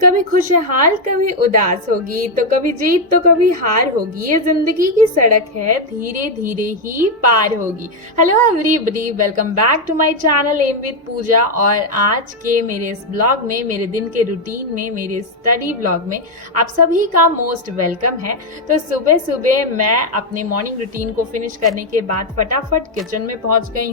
कभी खुशहाल कभी उदास होगी तो कभी जीत तो कभी हार होगी। ये जिंदगी की सड़क है, धीरे धीरे ही पार होगी। Hello everybody, welcome back to my channel I'm with Pooja. और आज के मेरे इस ब्लॉग में, मेरे दिन के रूटीन में, मेरे स्टडी ब्लॉग में आप सभी का मोस्ट वेलकम है। तो सुबह सुबह मैं अपने मॉर्निंग रूटीन को फिनिश करने के बाद फटाफट किचन में पहुंच गई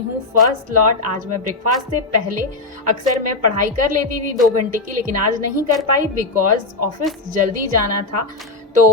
हूँ। फर्स्ट लॉट आज मैं ब्रेकफास्ट से पहले अक्सर मैं पढ़ाई कर लेती थी 2 घंटे की, लेकिन आज नहीं कर पाई बिकॉज ऑफिस जल्दी जाना था। तो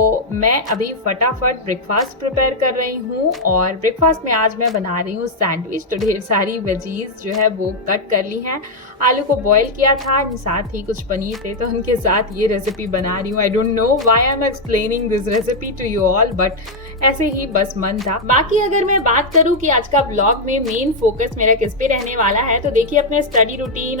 मैं अभी फटाफट ब्रेकफास्ट प्रिपेयर कर रही हूँ और ब्रेकफास्ट में आज मैं बना रही हूँ सैंडविच। तो ढेर सारी वेजीज जो है वो कट कर ली हैं, आलू को बॉईल किया था, साथ ही कुछ पनीर थे तो उनके साथ ये रेसिपी बना रही हूँ। I don't know why I am explaining this recipe to you all, but ऐसे ही बस मन था। बाकी अगर मैं बात करूँ कि आज का ब्लॉग में मेन फोकस मेरा किस पे रहने वाला है, तो देखिए अपने स्टडी रूटीन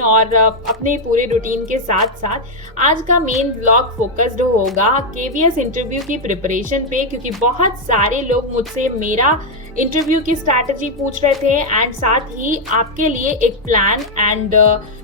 और अपने पूरे रूटीन के साथ साथ आज का मेन ब्लॉग फोकस्ड होगा केवीएस इंटरव्यू की प्रिपरेशन पे, क्योंकि बहुत सारे लोग मुझसे मेरा इंटरव्यू की स्ट्रैटेजी पूछ रहे थे एंड साथ ही आपके लिए एक प्लान एंड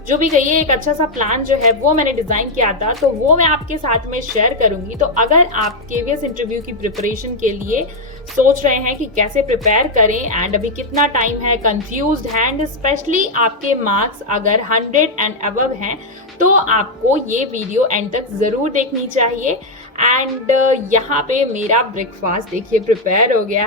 जो भी कहिए एक अच्छा सा प्लान जो है वो मैंने डिजाइन किया था, तो वो मैं आपके साथ में शेयर करूंगी। तो अगर आप केवीएस इंटरव्यू की प्रिपरेशन के लिए सोच रहे हैं कि कैसे प्रिपेयर करें एंड अभी कितना टाइम है, कंफ्यूज्ड हैं एंड स्पेशली आपके मार्क्स अगर 100 एंड अबव हैं, तो आपको ये वीडियो एंड तक जरूर देखनी चाहिए। एंड यहाँ पे मेरा ब्रेकफास्ट देखिए प्रिपेयर हो गया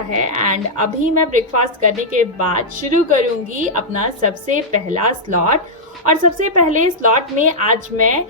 है एंड अभी मैं ब्रेकफास्ट करने के बाद शुरू करूंगी अपना सबसे पहला स्लॉट। और सबसे पहले स्लॉट में आज मैं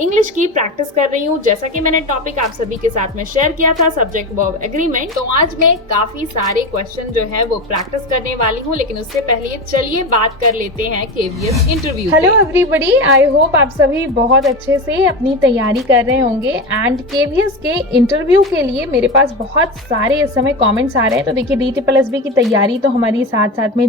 इंग्लिश की प्रैक्टिस कर रही हूँ। जैसा कि मैंने टॉपिक आप सभी के साथ में शेयर किया था, सब्जेक्ट वर्ब एग्रीमेंट, तो आज मैं काफी सारे क्वेश्चन जो है वो प्रैक्टिस करने वाली हूँ। लेकिन उससे पहले चलिए बात कर लेते हैं KVS interview. Hello everybody, I hope आप सभी बहुत अच्छे से अपनी तैयारी कर रहे होंगे। एंड केवीएस के इंटरव्यू के लिए मेरे पास बहुत सारे इस समय कमेंट्स आ रहे हैं। तो देखिए DTSB की तैयारी तो हमारी साथ साथ में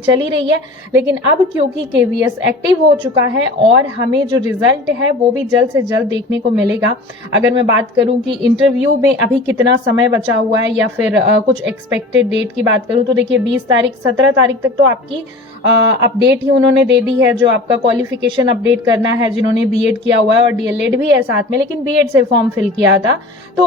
चली रही है, लेकिन अब क्योंकि केवीएस एक्टिव हो चुका है और हमें जो रिजल्ट है वो भी जल्द से जल्द देखने को मिलेगा। अगर मैं बात करूं कि इंटरव्यू में अभी कितना समय बचा हुआ है या फिर कुछ एक्सपेक्टेड डेट की बात करूं, तो देखिए 20 तारीख 17 तारीख तक तो आपकी अपडेट ही उन्होंने दे दी है, जो आपका क्वालिफिकेशन अपडेट करना है जिन्होंने बीएड किया हुआ है और डीएलएड भी है साथ में, लेकिन बीएड से फॉर्म फिल किया था तो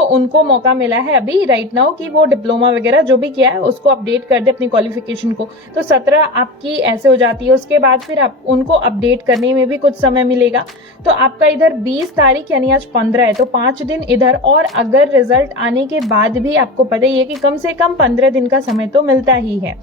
उनको मौका मिला है अभी राइट नाउ कि वो डिप्लोमा वगैरह जो भी किया है उसको अपडेट कर दे अपनी क्वालिफिकेशन को। तो 17 आपकी ऐसे हो जाती है, उसके बाद फिर आप उनको अपडेट करने में भी कुछ समय मिलेगा। तो आपका इधर 20 तारीख यानी आज 15 है, तो 5 दिन इधर, और अगर रिजल्ट आने के बाद भी आपको पता ही है कि कम से कम 15 दिन का समय तो मिलता ही है।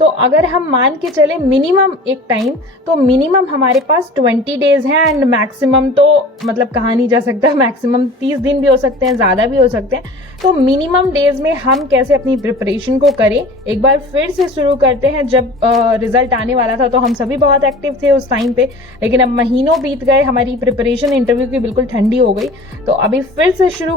तो अगर हम मान के चले मिनिमम एक टाइम, तो मिनिमम हमारे पास 20 डेज हैं एंड मैक्सिमम तो मतलब कहा नहीं जा सकता, मैक्सिमम 30 दिन भी हो सकते हैं, ज़्यादा भी हो सकते हैं। तो मिनिमम डेज में हम कैसे अपनी प्रिपरेशन को करें, एक बार फिर से शुरू करते हैं। जब रिजल्ट आने वाला था तो हम सभी बहुत एक्टिव थे उस टाइम पे, लेकिन अब महीनों बीत गए, हमारी प्रिपरेशन इंटरव्यू की बिल्कुल ठंडी हो गई। तो अभी फिर से शुरू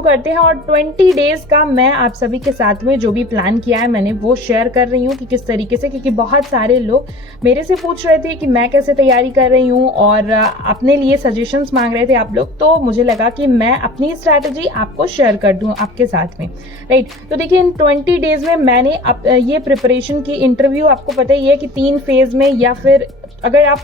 करते हैं और 20 डेज का मैं आप सभी के साथ में जो भी प्लान किया है मैंने वो शेयर कर रही हूँ कि किस तरीके से, क्योंकि बहुत सारे लोग मेरे से पूछ रहे थे कि मैं कैसे तैयारी कर रही हूँ और अपने लिए सजेशंस मांग रहे थे आप लोग, तो मुझे लगा कि मैं अपनी स्ट्रैटेजी आपको शेयर कर दूं आपके साथ में, राइट। तो देखिए इन 20 डेज में मैंने ये प्रिपरेशन की, इंटरव्यू आपको पता ही है कि 3 फेज में, या फिर अगर आप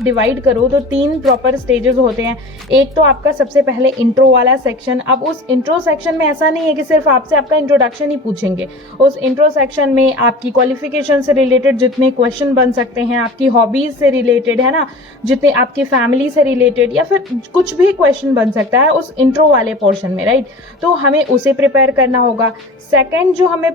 डिवाइड करो तो 3 प्रॉपर स्टेजेस होते हैं। एक तो आपका सबसे पहले इंट्रो वाला सेक्शन। अब उस इंट्रो सेक्शन में ऐसा नहीं है कि सिर्फ आपसे आपका इंट्रोडक्शन ही पूछेंगे। उस इंट्रो सेक्शन में आपकी क्वालिफिकेशन से रिलेटेड जितने क्वेश्चन बन सकते हैं, आपकी हॉबीज से रिलेटेड है ना, जितने आपकी फैमिली से रिलेटेड या फिर कुछ भी क्वेश्चन बन सकता है उस इंट्रो वाले पोर्शन में, राइट। तो हमें उसे प्रिपेयर करना होगा। सेकेंड जो हमें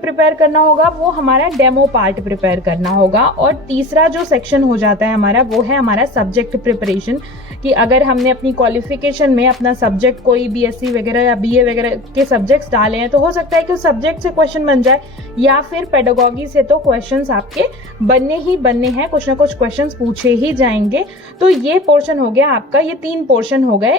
प्रिपेयर करना होगा वो हमारा डेमो पार्ट प्रिपेयर करना होगा। और तीसरा जो सेक्शन हो जाता है हमारा वो है हमारा सब्जेक्ट प्रिपरेशन, कि अगर हमने अपनी क्वालिफिकेशन में अपना सब्जेक्ट कोई बीएससी वगैरह या बीए वगैरह के सब्जेक्ट्स डाले हैं, तो हो सकता है कि उस सब्जेक्ट से क्वेश्चन बन जाए, या फिर पेडागोगी से तो क्वेश्चंस आपके बनने ही बनने हैं, कुछ ना कुछ क्वेश्चंस पूछे ही जाएंगे। तो ये पोर्शन हो गया आपका, ये 3 पोर्शन हो गए।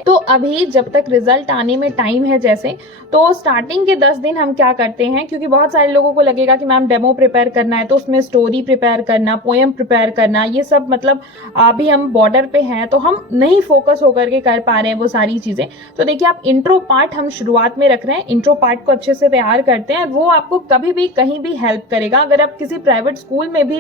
तो अभी जब तक रिजल्ट आने में टाइम है, जैसे तो स्टार्टिंग के 10 दिन हम क्या करते हैं, क्योंकि बहुत सारे लोगों को लगेगा कि मैम डेमो प्रिपेयर करना है तो उसमें स्टोरी प्रिपेयर करना, पोएम प्रिपेयर करना, ये सब मतलब अभी हम बॉर्डर पे हैं तो हम नहीं फोकस होकर के कर पा रहे हैं वो सारी चीजें। तो देखिए आप इंट्रो पार्ट हम शुरुआत में रख रहे हैं, इंट्रो पार्ट को अच्छे से तैयार करते हैं, वो आपको कभी भी कहीं भी हेल्प करेगा। अगर आप किसी प्राइवेट स्कूल में भी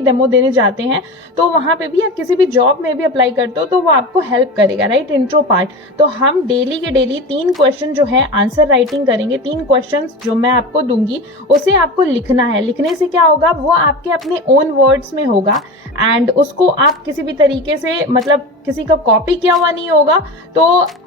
डेमो देने जाते हैं तो वहां पे भी, या किसी भी जॉब में भी अप्लाई करते हो तो वो आपको हेल्प करेगा, राइट। इंट्रो पार्ट तो हम डेली के डेली 3 क्वेश्चन जो है आंसर राइटिंग करेंगे। 3 क्वेश्चन जो मैं आपको दूंगी उसे आपको लिखना है। लिखने से क्या होगा, वो आपके अपने ओन वर्ड्स में होगा एंड उसको आप किसी भी तरीके से, मतलब किसी का कॉपी किया हुआ नहीं होगा। तो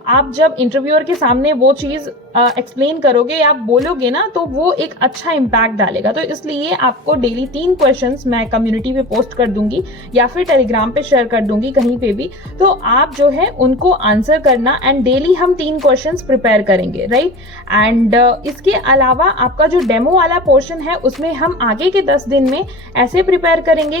आप जब इंटरव्यूअर के सामने वो चीज एक्सप्लेन करोगे या आप बोलोगे ना, तो वो एक अच्छा इम्पैक्ट डालेगा। तो इसलिए आपको डेली 3 क्वेश्चंस मैं कम्युनिटी पे पोस्ट कर दूंगी या फिर टेलीग्राम पे शेयर कर दूंगी, कहीं पे भी। तो आप जो है उनको आंसर करना एंड डेली हम 3 क्वेश्चंस प्रिपेयर करेंगे, राइट। एंड इसके अलावा आपका जो डेमो वाला पोर्शन है उसमें हम आगे के 10 दिन में ऐसे प्रिपेयर करेंगे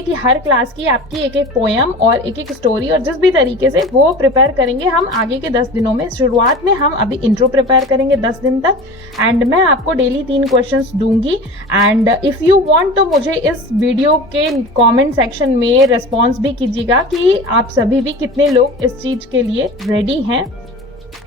कि हर क्लास की आपकी एक एक पोयम और एक एक स्टोरी और जिस भी तरीके से वो प्रिपेयर करेंगे हम आगे के 10 दिनों में। शुरुआत में हम अभी इंट्रो प्रिपेयर करेंगे 10 दिन तक एंड मैं आपको डेली 3 क्वेश्चंस दूंगी। एंड इफ यू वांट तो मुझे इस वीडियो के कमेंट सेक्शन में रिस्पॉन्स भी कीजिएगा कि आप सभी भी कितने लोग इस चीज के लिए रेडी हैं।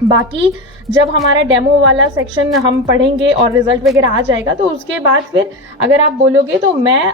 बाकी जब हमारा डेमो वाला सेक्शन हम पढ़ेंगे और रिजल्ट वगैरह आ जाएगा तो उसके बाद फिर अगर आप बोलोगे तो मैं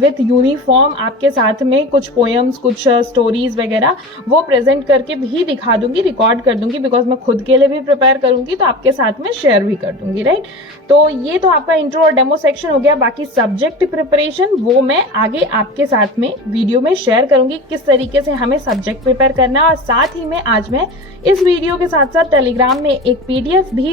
विथ यूनिफॉर्म आपके साथ में कुछ पोएम्स, कुछ स्टोरीज वगैरह वो प्रेजेंट करके भी दिखा दूंगी, रिकॉर्ड कर दूंगी, बिकॉज मैं खुद के लिए भी प्रिपेयर करूंगी तो आपके साथ में शेयर भी कर दूंगी, राइट। तो ये तो आपका इंट्रो और डेमो सेक्शन हो गया। बाकी सब्जेक्ट प्रिपरेशन वो मैं आगे आपके साथ में वीडियो में शेयर करूंगी, किस तरीके से हमें सब्जेक्ट प्रिपेयर करना है। और साथ ही में आज मैं इस वीडियो के साथ साथ टेलीग्राम में एक पीडीएफ भी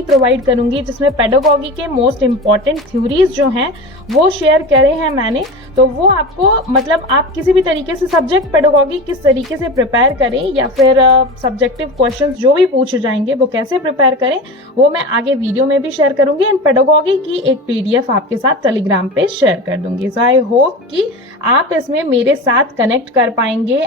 प्रोवाइड करूंगी जिसमें पेडागोगी के मोस्ट इंपॉर्टेंट थ्योरीज जो हैं वो शेयर करे हैं मैंने। तो वो आपको, मतलब आप किसी भी तरीके से सब्जेक्ट पेडागोगी किस तरीके से प्रिपेयर करें या फिर सब्जेक्टिव क्वेश्चंस जो भी पूछे जाएंगे वो कैसे प्रिपेयर करें, वो मैं आगे वीडियो में भी शेयर करूंगी एंड पेडागोगी की एक पीडीएफ आपके साथ टेलीग्राम पे शेयर कर दूंगी। सो आई होप कि आप इसमें मेरे साथ कनेक्ट कर पाएंगे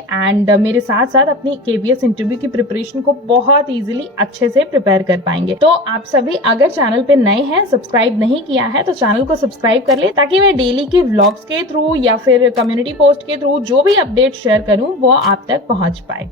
एंड मेरे साथ साथ अपनी केवीएस इंटरव्यू की प्रिपरेशन को बहुत इजीली अच्छे से प्रिपेयर कर पाएंगे। तो आप सभी अगर चैनल पे नए हैं, सब्सक्राइब नहीं किया है तो चैनल को सब्सक्राइब कर ले ताकि मैं डेली के व्लॉग्स के थ्रू या फिर कम्युनिटी पोस्ट के थ्रू जो भी अपडेट शेयर करूं वो आप तक पहुंच पाए।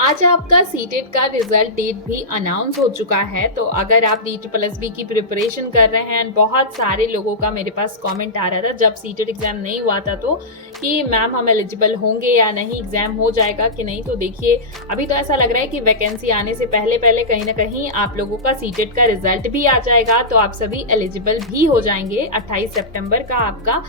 आज आपका सीटेट का रिजल्ट डेट भी अनाउंस हो चुका है। तो अगर आप DSSB की प्रिपरेशन कर रहे हैं, बहुत सारे लोगों का मेरे पास कमेंट आ रहा था जब सीटेट एग्जाम नहीं हुआ था तो कि मैम हम एलिजिबल होंगे या नहीं, एग्जाम हो जाएगा कि नहीं। तो देखिए अभी तो ऐसा लग रहा है कि वैकेंसी आने से पहले पहले कहीं ना कहीं आप लोगों का सीटेट का रिजल्ट भी आ जाएगा, तो आप सभी एलिजिबल भी हो जाएंगे। 28 सितंबर का आपका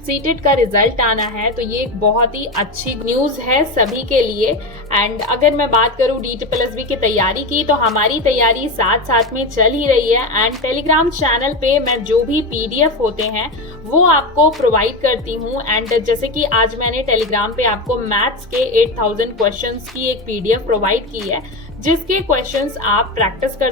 सीटेट का रिजल्ट आना है, तो ये एक बहुत ही अच्छी न्यूज है सभी के लिए। एंड अगर मैं बात करूं DSSB की तैयारी की, तो हमारी तैयारी साथ साथ में चल ही रही है एंड टेलीग्राम चैनल पे मैं जो भी PDF होते हैं वो आपको प्रोवाइड करती हूँ। एंड जैसे कि आज मैंने टेलीग्राम पे आपको मैथ्स के 8000 क्वेश्चंस की एक PDF प्रोवाइड की है जिसके क्वेश्चंस आप प्रैक्टिस कर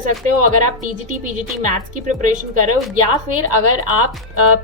सकते हो अगर आप TGT PGT मैथ्स की प्रिपरेशन कर रहे हो या फिर अगर आप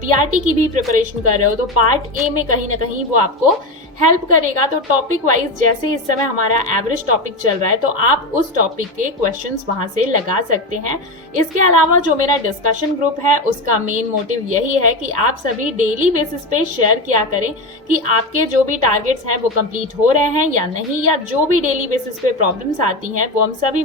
PRT की भी प्रिपरेशन कर रहे हो तो पार्ट ए में कहीं ना कहीं वो आपको हेल्प करेगा। तो टॉपिक वाइज जैसे इस समय हमारा एवरेज टॉपिक चल रहा है तो आप उस टॉपिक के क्वेश्चंस वहां से लगा सकते हैं। इसके अलावा जो मेरा डिस्कशन ग्रुप है उसका मेन मोटिव यही है कि आप सभी डेली बेसिस पे शेयर किया करें कि आपके जो भी टारगेट्स हैं वो कंप्लीट हो रहे हैं या नहीं, या जो भी डेली बेसिस पे प्रॉब्लम्स आती हैं वो हम सभी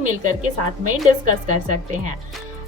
मिलकर के साथ में डिस्कस कर सकते हैं।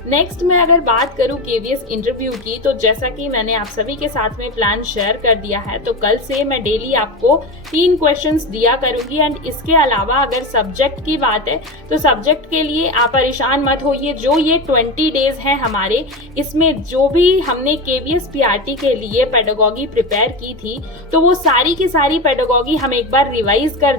नेक्स्ट मैं अगर बात करूं केवीएस इंटरव्यू की, तो जैसा कि मैंने आप सभी के साथ में प्लान शेयर कर दिया है तो कल से मैं डेली आपको 3 क्वेश्चंस दिया करूंगी। एंड इसके अलावा अगर सब्जेक्ट की बात है तो सब्जेक्ट के लिए आप परेशान मत होइए, जो ये 20 डेज हैं हमारे, इसमें जो भी हमने केवीएस PRT के लिए पेडागोगी प्रिपेयर की थी तो वो सारी की सारी पेडागोगी हम एक बार रिवाइज कर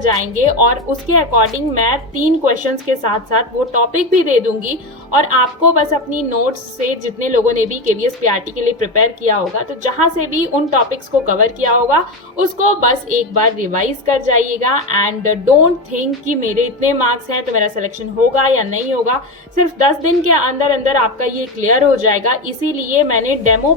जाएंगे और उसके अकॉर्डिंग मैं 3 क्वेश्चंस के साथ साथ वो टॉपिक भी दे दूंगी। और आपको बस अपनी नोट्स से, जितने लोगों ने भी केवीएस PRT के लिए प्रिपेयर किया होगा तो जहां से भी उन टॉपिक्स को कवर किया होगा उसको बस एक बार रिवाइज कर जाइएगा। एंड डोंट थिंक कि मेरे इतने मार्क्स हैं तो मेरा सिलेक्शन होगा या नहीं होगा। सिर्फ 10 दिन के अंदर अंदर आपका ये क्लियर हो जाएगा, इसीलिए मैंने डेमो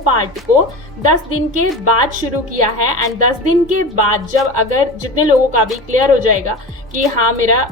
पार्ट को 10 दिन के बाद शुरू किया है। एंड 10 दिन के बाद जब अगर जितने लोगों का भी क्लियर हो जाएगा कि हाँ मेरा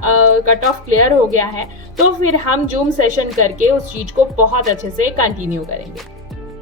कट ऑफ क्लियर हो गया है तो फिर हम जूम सेशन करके उस चीज को बहुत अच्छे से कंटिन्यू करेंगे।